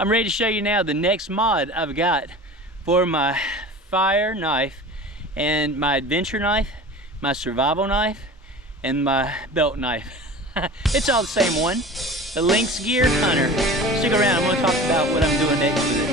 I'm ready to show you now the next mod I've got for my fire knife and my adventure knife, my survival knife, and my belt knife. It's all the same one, the Lynx Gear Hunter. Stick around, I'm gonna talk about what I'm doing next with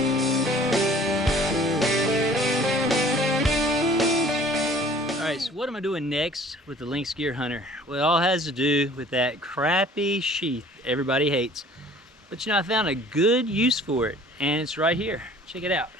it. Alright, so what am I doing next with the Lynx Gear Hunter? Well, it all has to do with that crappy sheath everybody hates. But you know, I found a good use for it, and it's right here. Check it out.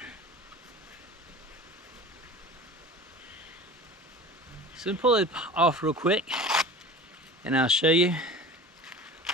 So let me pull it off real quick, and I'll show you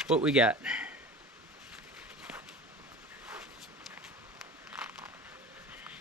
what we got.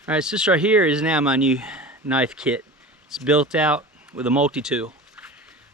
Alright, so this right here is now my new knife kit. It's built out with a multi-tool.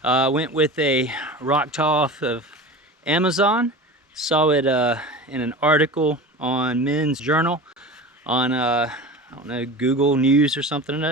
I went with a Rocktol off of Amazon. Saw it in an article on Men's Journal on, I don't know, Google News or something.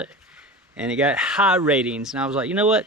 And it got high ratings. And I was like, you know what?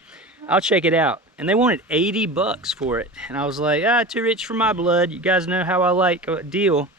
I'll check it out. And they wanted 80 bucks for it. And I was like, too rich for my blood. You guys know how I like a deal.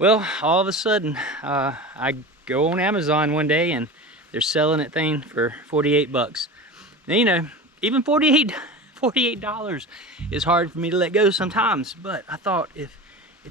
Well, all of a sudden, I go on Amazon one day and they're selling that thing for 48 bucks. Now, you know, even $48 is hard for me to let go sometimes. But I thought if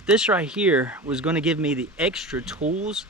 this right here was going to give me the extra tools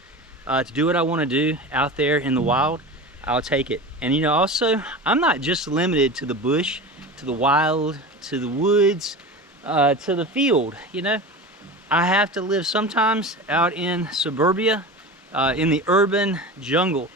to do what I want to do out there in the wild, I'll take it. And you know, also, I'm not just limited to the bush, to the wild, to the woods, to the field. You know, I have to live sometimes out in suburbia, in the urban jungle.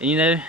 And you know,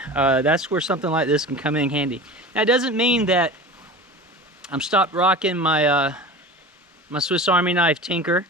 that's where something like this can come in handy. Now, it doesn't mean that I'm stopped rocking my my Swiss Army knife Tinker.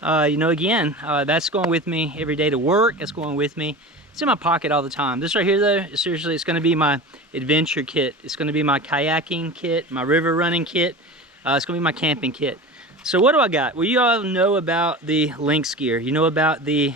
You know, again, that's going with me every day to work. That's going with me. It's in my pocket all the time. This right here, though, seriously, it's going to be my adventure kit. It's going to be my kayaking kit, my river running kit. It's going to be my camping kit. So what do I got? Well, you all know about the Lynx Gear. You know about the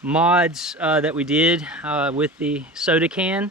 mods that we did with the soda can.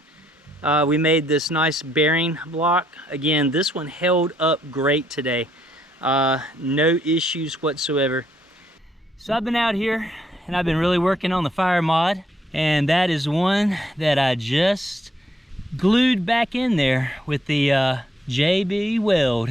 We made this nice bearing block. Again, this one held up great today. No issues whatsoever. So I've been out here and I've been really working on the fire mod, and that is one that I just glued back in there with the JB Weld,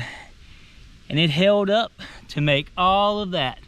and it held up to make all of that.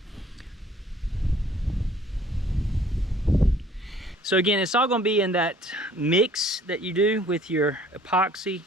So again, it's all going to be in that mix that you do with your epoxy,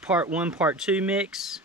part 1, part 2 mix.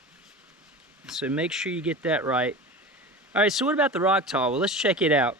So make sure you get that right. All right, so what about the Rocktol? Well, let's check it out.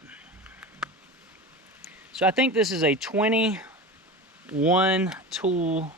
So I think this is a 21 tool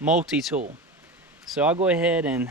multi-tool. So I'll go ahead and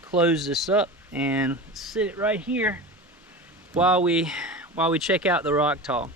close this up and sit it right here while we check out the Rocktol.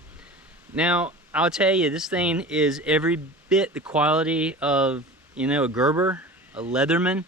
Now, I'll tell you, this thing is every bit the quality of, you know, a Gerber, a Leatherman,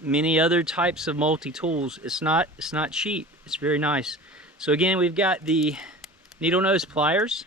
many other types of multi-tools. It's not cheap. It's very nice. So again, we've got the needle nose pliers,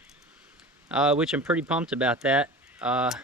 which I'm pretty pumped about that. But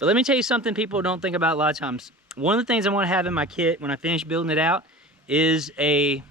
let me tell you something people don't think about a lot of times. One of the things I want to have in my kit when I finish building it out is a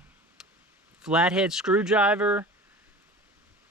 flathead screwdriver,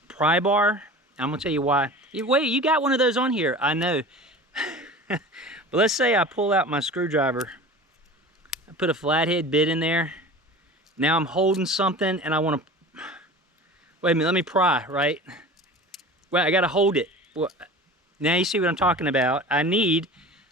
pry bar. I'm gonna tell you why. Wait, you got one of those on here, I know. But let's say I pull out my screwdriver. I put a flathead bit in there. Now I'm holding something and I want to, wait a minute, let me pry, right? Well, I gotta hold it. Well, now you see what I'm talking about. I need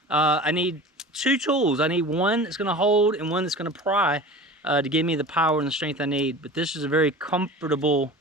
2 tools. I need one that's gonna hold and one that's gonna pry to give me the power and the strength I need. But this is a very comfortable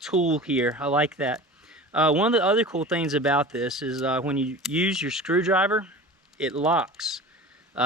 tool here. I like that. One of the other cool things about this is when you use your screwdriver, it locks.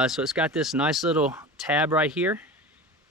So it's got this nice little tab right here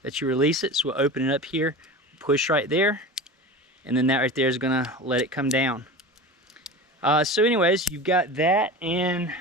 that you release it. So we'll open it up here, push right there, and then that right there is gonna let it come down. So anyways, you've got that and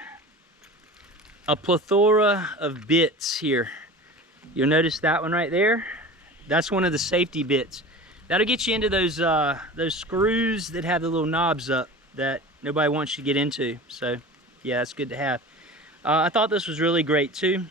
a plethora of bits here. You'll notice that one right there. That's one of the safety bits. That'll get you into those screws that have the little knobs up that nobody wants you to get into. So yeah, that's good to have. I thought this was really great too.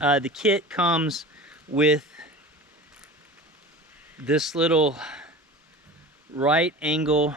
The kit comes with this little right angle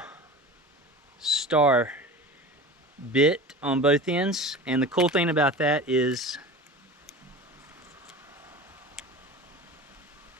star bit on both ends, and the cool thing about that is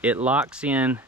it locks in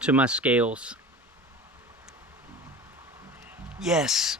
to my scales. Yes.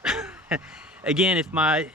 Again, if my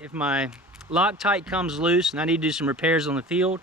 Loctite comes loose and I need to do some repairs on the field,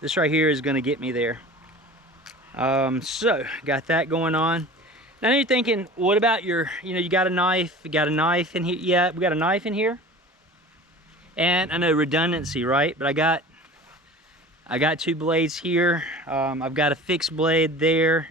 this right here is going to get me there. So got that going on. Now you're thinking, what about your, you got a knife, in here? Yeah, we got a knife in here. And I know redundancy, right? But I got two blades here. I've got a fixed blade there.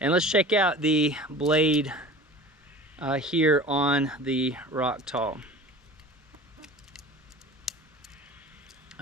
And let's check out the blade here on the Rocktol.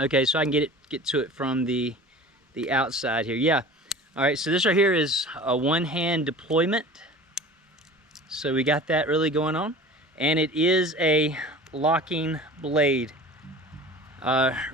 Okay, so I can get to it from the outside here. Yeah. All right, so this right here is a one-hand deployment. So we got that really going on. And it is a locking blade.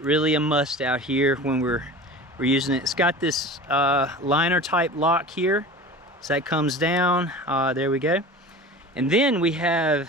Really a must out here when we're using it. It's got this liner type lock here. So that comes down. There we go. And then we have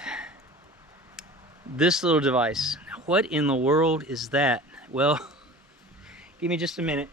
this little device. What in the world is that? Well, give me just a minute.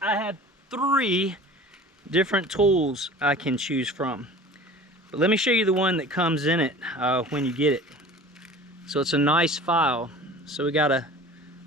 I have 3 different tools I can choose from. But let me show you the one that comes in it when you get it. So it's a nice file. So we got a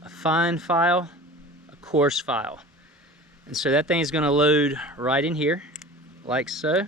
fine file, a coarse file. And so that thing is going to load right in here, like so,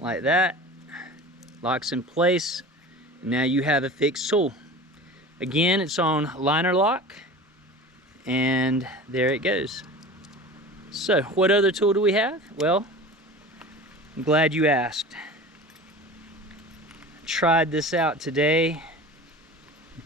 like that. Locks in place. Now you have a fixed tool. Again, it's on liner lock, and there it goes. So what other tool do we have? Well, I'm glad you asked. Tried this out today.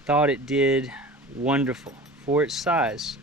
Thought it did wonderful for its size.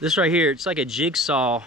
This right here, it's like a jigsaw.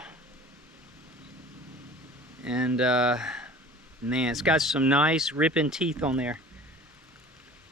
And man, it's got some nice ripping teeth on there.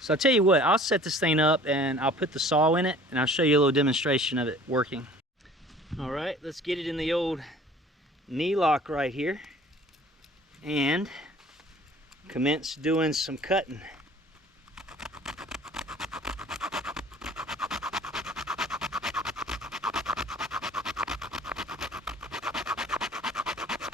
So I'll tell you what, I'll set this thing up and I'll put the saw in it and I'll show you a little demonstration of it working. All right, let's get it in the old knee lock right here and commence doing some cutting.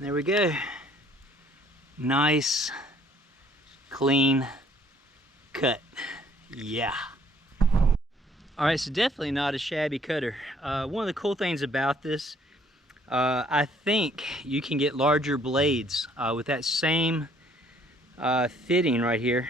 There we go. Nice, clean cut. Yeah. All right, so definitely not a shabby cutter. One of the cool things about this, I think you can get larger blades with that same fitting right here.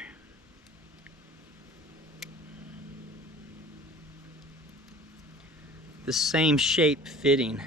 The same shape fitting.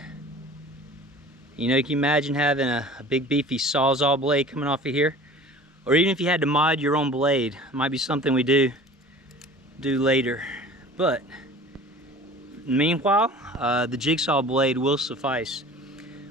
You know, you can imagine having a big beefy Sawzall blade coming off of here. Or even if you had to mod your own blade, it might be something we do later. But meanwhile, the jigsaw blade will suffice.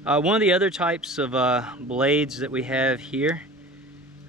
One of the other types of blades that we have here,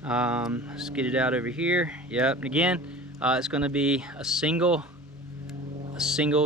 let's get it out over here. Yep, and again, it's going to be a single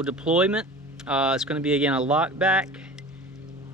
deployment. It's going to be again a lock back,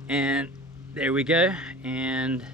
and there we go, and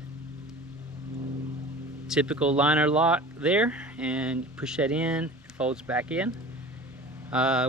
typical liner lock there, and push that in, it folds back in.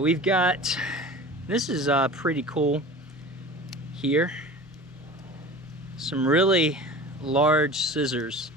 We've got, this is pretty cool here, some really large scissors.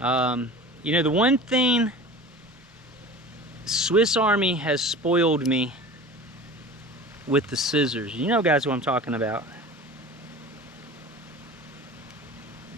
You know, the one thing Swiss Army has spoiled me with the scissors. You know, guys, what I'm talking about.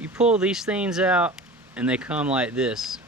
You pull these things out and they come like this,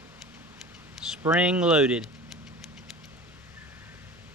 spring loaded.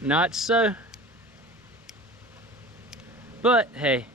Not so, but hey,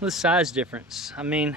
the size difference. I mean,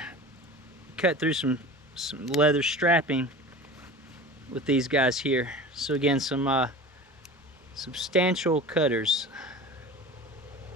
cut through some leather strapping with these guys here. So again, some substantial cutters,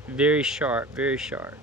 very sharp, very sharp.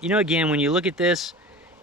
you know, again, when you look at this,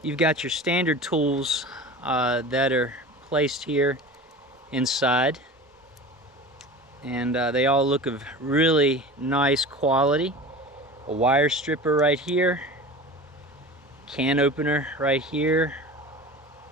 you've got your standard tools that are placed here inside, and they all look of really nice quality. A wire stripper right here, can opener right here,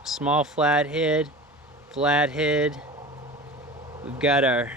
small flathead. We've got our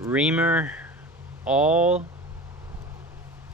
reamer all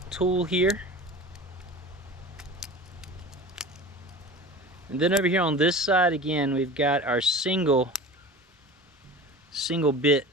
tool here. And then over here on this side, again, we've got our single bit.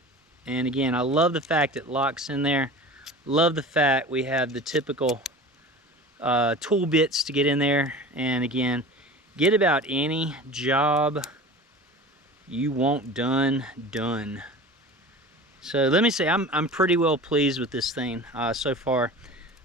And again, I love the fact it locks in there. Love the fact we have the typical tool bits to get in there. And again, get about any job you want done. So let me say, I'm pretty well pleased with this thing so far.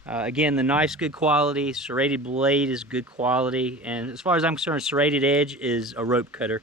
Again, the knife's good quality, serrated blade is good quality, and as far as I'm concerned, serrated edge is a rope cutter.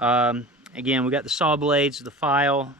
Again, we got the saw blades, the file.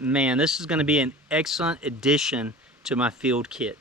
Man, this is going to be an excellent addition to my field kit.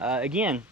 Again,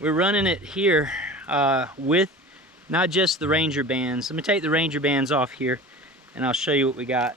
we're running it here with not just the Ranger bands. Let me take the Ranger bands off here and I'll show you what we got.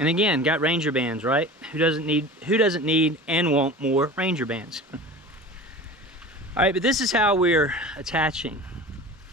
And again, got Ranger bands, right? Who doesn't need and want more Ranger bands? All right, but this is how we're attaching.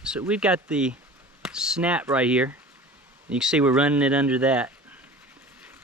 So we've got the snap right here. You can see we're running it under that.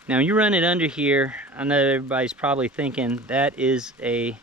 Now when you run it under here, I know everybody's probably thinking that is a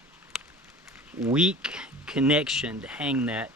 weak connection to hang that.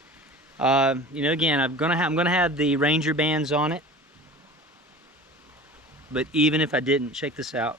You know, again, I'm gonna have the Ranger bands on it. But even if I didn't, check this out.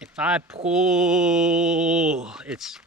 If I pull, it's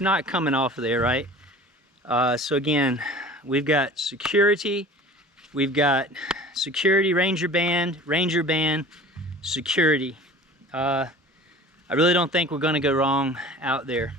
not coming off of there, right? So again, we've got security. We've got security, Ranger band, security. I really don't think we're gonna go wrong out there.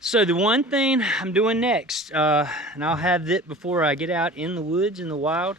So the one thing I'm doing next, and I'll have it before I get out in the woods, in the wild,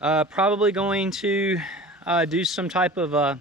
probably going to do some type of a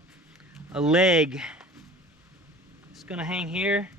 leg. It's gonna hang here.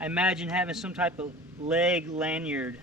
I imagine having some type of leg lanyard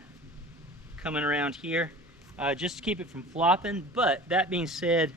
coming around here. Just to keep it from flopping. But that being said,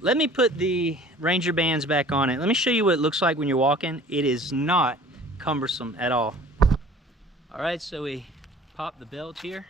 let me put the Ranger bands back on it. Let me show you what it looks like when you're walking. It is not cumbersome at all. All right, so we pop the belt here.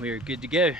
We're good to go.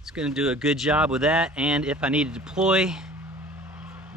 It's going to do a good job with that, and if I need to deploy,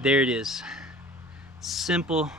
there it is. Simple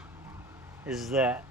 as that.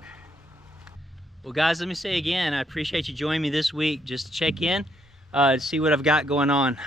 Well guys, let me say again, I appreciate you joining me this week just to check in, to see what I've got going on.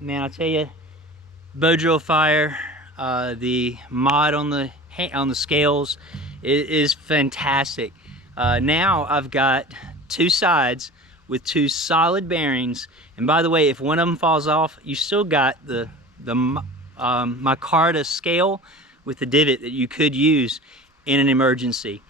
Man, I'll tell you, bow drill fire, the mod on the scales is fantastic. Now I've got two sides with two solid bearings, and by the way, if one of them falls off, you still got the micarta scale with the divot that you could use in an emergency.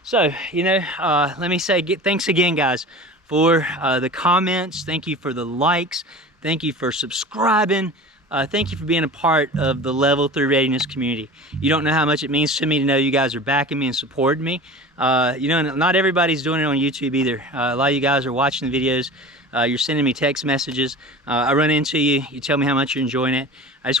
So, you know, let me say thanks again, guys, for the comments. Thank you for the likes. Thank you for subscribing. Thank you for being a part of the Level 3 Readiness community. You don't know how much it means to me to know you guys are backing me and supporting me. You know, not everybody's doing it on YouTube either. A lot of you guys are watching the videos. You're sending me text messages. I run into you. You tell me how much you're enjoying it. I just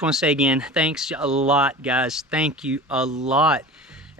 want to say again, thanks a lot, guys. Thank you a lot.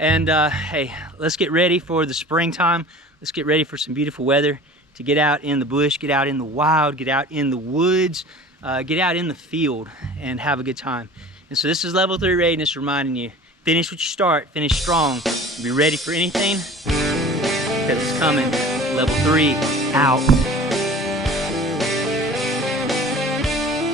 And hey, let's get ready for the springtime. Let's get ready for some beautiful weather to get out in the bush, get out in the wild, get out in the woods. get out in the field and have a good time. And so this is level 3 readiness, reminding you, finish what you start, finish strong, be ready for anything, because it's coming. Level 3 out.